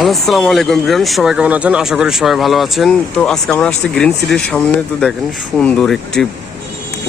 Hello, আসসালামু আলাইকুম viewer, সবাই কেমন আছেন? আশা করি সবাই ভালো আছেন। তো আজকে আমরা আসছি গ্রিন সিটির সামনে। তো দেখেন সুন্দর একটি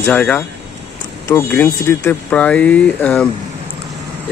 জায়গা। তো গ্রিন সিটিতে প্রায়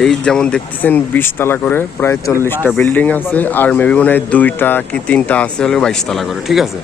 এই যেমন দেখতেছেন 20 তলা করে প্রায় 40টা বিল্ডিং আছে, আর মেবি মনে হয় 2টা কি 3টা আছে হলে 22 তলা করে, ঠিক আছে?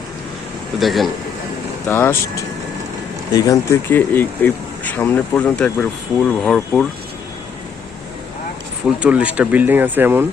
তো দেখেন জাস্ট এইখান থেকে এই সামনে পর্যন্ত একবারে ফুল ভরপুর, ফুল 40টা বিল্ডিং আছে এমন।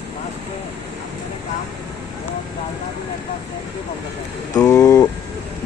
তো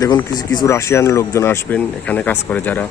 দেখুন কিছু কিছু রাশিয়ান লোকজন আসবেন, এখানে কাজ করে যারা,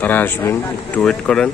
তারা আসবেন, একটু ওয়েট করেন।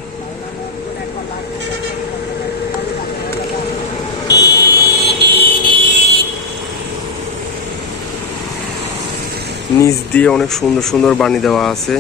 নিচ দিয়ে অনেক সুন্দর সুন্দর বাণী দেওয়া আছে।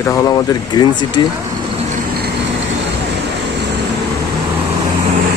এটা হলো আমাদের গ্রিন সিটি।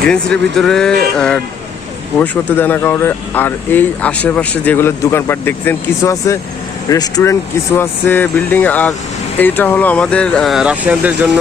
গ্রিন সিটির ভিতরে প্রবেশ করতে দেয় না কাউরে। আর এই আশেপাশে যেগুলো দোকানপাট দেখছেন, কিছু আছে রেস্টুরেন্ট, কিছু আছে বিল্ডিং। আর এইটা হলো আমাদের রাশিয়ানদের জন্য,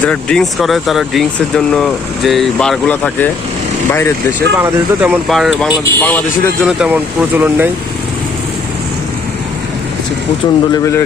যারা ড্রিঙ্কস করে তারা ড্রিঙ্কসের জন্য যে বারগুলো থাকে বাইরের দেশে। বাংলাদেশে তো তেমন বার, বাংলাদেশিদের জন্য তেমন প্রচলন নেই। প্রচণ্ড লেভেলের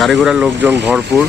গাড়ি ঘোড়ার লোকজন ভরপুর।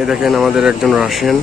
এই দেখেন আমাদের একজন রাশিয়ান।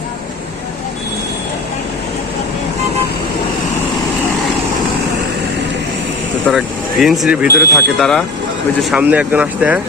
তো তারা গ্রিন সিটির ভিতরে থাকে। তারা ওই যে সামনে একজন আসতে, হ্যাঁ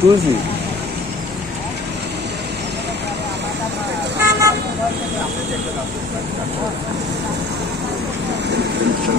তুলছি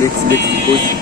দেখছি দেখছি কইছি।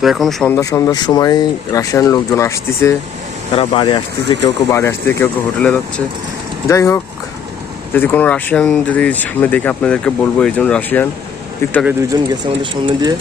তো এখন সন্ধ্যার সময় রাশিয়ান লোকজন আসতেছে, তারা বাড়ি আসতেছে, কেউ কেউ বাড়ি আসতেছে, কেউ কেউ হোটেলে যাচ্ছে। যাই হোক, যদি কোনো রাশিয়ান যদি সামনে দেখে আপনাদেরকে বলবো এইজন রাশিয়ান। টিকটকে 2জন গেছে আমাদের সামনে দিয়ে।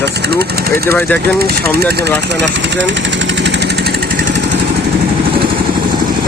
জাস্ট লুক, এই যে ভাই দেখেন সামনে একজন রাশিয়ান আসতেছেন।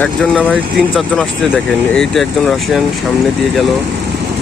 একজন না ভাই, 3-4 জন আসছে। দেখেন এইটা একজন রাশিয়ান সামনে দিয়ে গেল,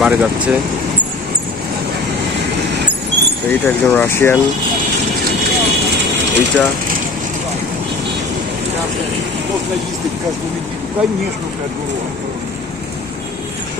বাড়ি যাচ্ছে। এইটা একজন রাশিয়ান, এইটা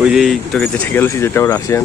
ওই যে তোকে যেটা গেল যেটাও রাশিয়ান।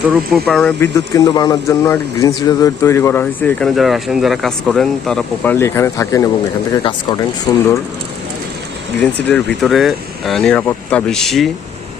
তো রূপপুর পারমাণবিক বিদ্যুৎ কেন্দ্র বানানোর জন্য আগে গ্রিন সিটি তৈরি করা হয়েছে। এখানে যারা রাশিয়ান যারা কাজ করেন তারা প্রপারলি এখানে থাকেন এবং এখান থেকে কাজ করেন। সুন্দর গ্রিন সিটির ভিতরে নিরাপত্তা বেশি,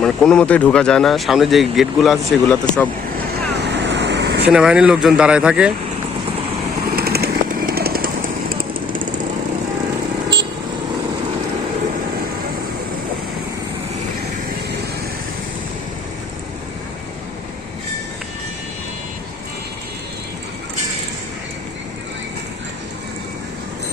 মানে কোনো মতেই ঢোকা যায় না। সামনে যে গেটগুলো আছে সেগুলোতে সব সেনাবাহিনীর লোকজন দাঁড়ায় থাকে।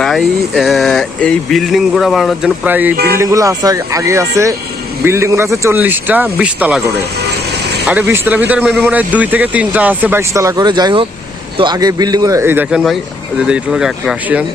প্রায় এই বিল্ডিংগুলো বানানোর জন্য প্রায় এই বিল্ডিংগুলো আগে আছে বিল্ডিংগুলো আছে 40টা 20 তলা করে। আর এই 20 তলার ভিতরে মেবি মনে হয় 2 থেকে 3টা আছে 22 তলা করে। যাই হোক, তো আগে বিল্ডিংগুলো এই দেখেন ভাই, এইটা হলো একটা রাশিয়ান।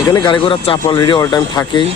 এখানে গাড়ি ঘোড়ার চাপ অলরেডি অল টাইম থাকেই।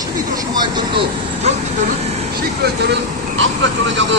সীমিত সময়ের জন্য জলদি চলুন, শীঘ্রই চলুন, আমরা চলে যাব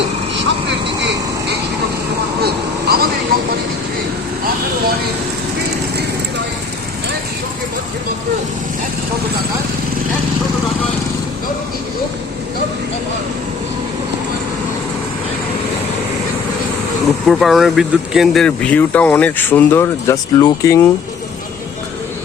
সামনের দিকে। এই শীতল রূপপুর পারমাণবিক বিদ্যুৎ কেন্দ্রের ভিউটা অনেক সুন্দর, জাস্ট লুকিং,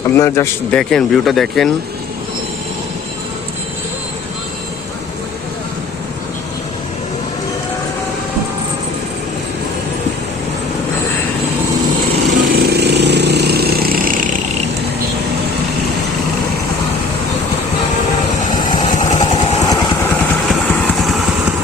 আপনারা জাস্ট দেখেন, ভিউটা দেখেন।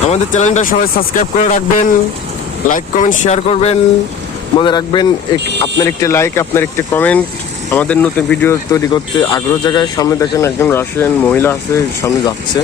আমাদের চ্যানেলটা সবাই সাবস্ক্রাইব করে রাখবেন, লাইক কমেন্ট শেয়ার করবেন। মনে রাখবেন আপনার একটি লাইক, আপনার একটি কমেন্ট আমাদের নতুন ভিডিও তৈরি করতে আগ্রহ জায়গায়। সামনে দেখেন একজন রাশিয়ান মহিলা আছে, সামনে যাচ্ছে,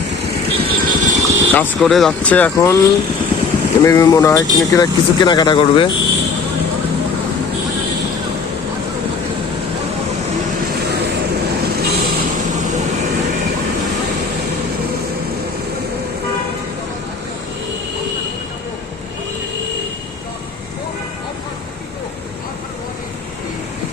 কাজ করে যাচ্ছে। এখন মেবি মনে হয় কিছু কেনাকাটা করবে।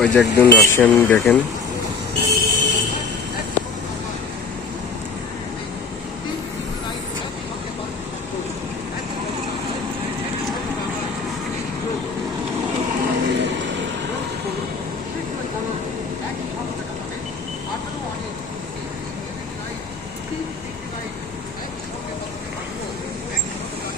ওই যে একজন রাশিয়ান দেখেন,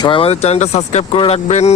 সবাই আমাদের চ্যানেলটা সাবস্ক্রাইব করে রাখবেন,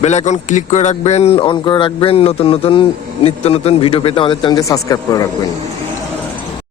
বেল আইকন ক্লিক করে রাখবেন, অন করে রাখবেন। নতুন নতুন নিত্য নতুন ভিডিও পেতে আমাদের চ্যানেলটা সাবস্ক্রাইব করে রাখবেন।